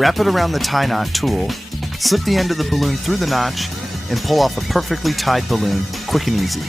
Wrap it around the tie knot tool, slip the end of the balloon through the notch, and pull off a perfectly tied balloon, quick and easy.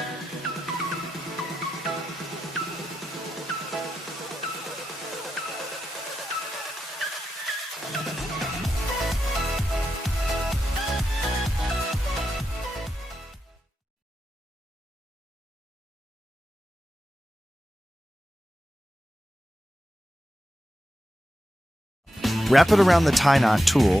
Wrap it around the tie knot tool,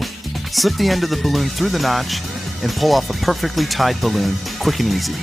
slip the end of the balloon through the notch, and pull off a perfectly tied balloon, quick and easy.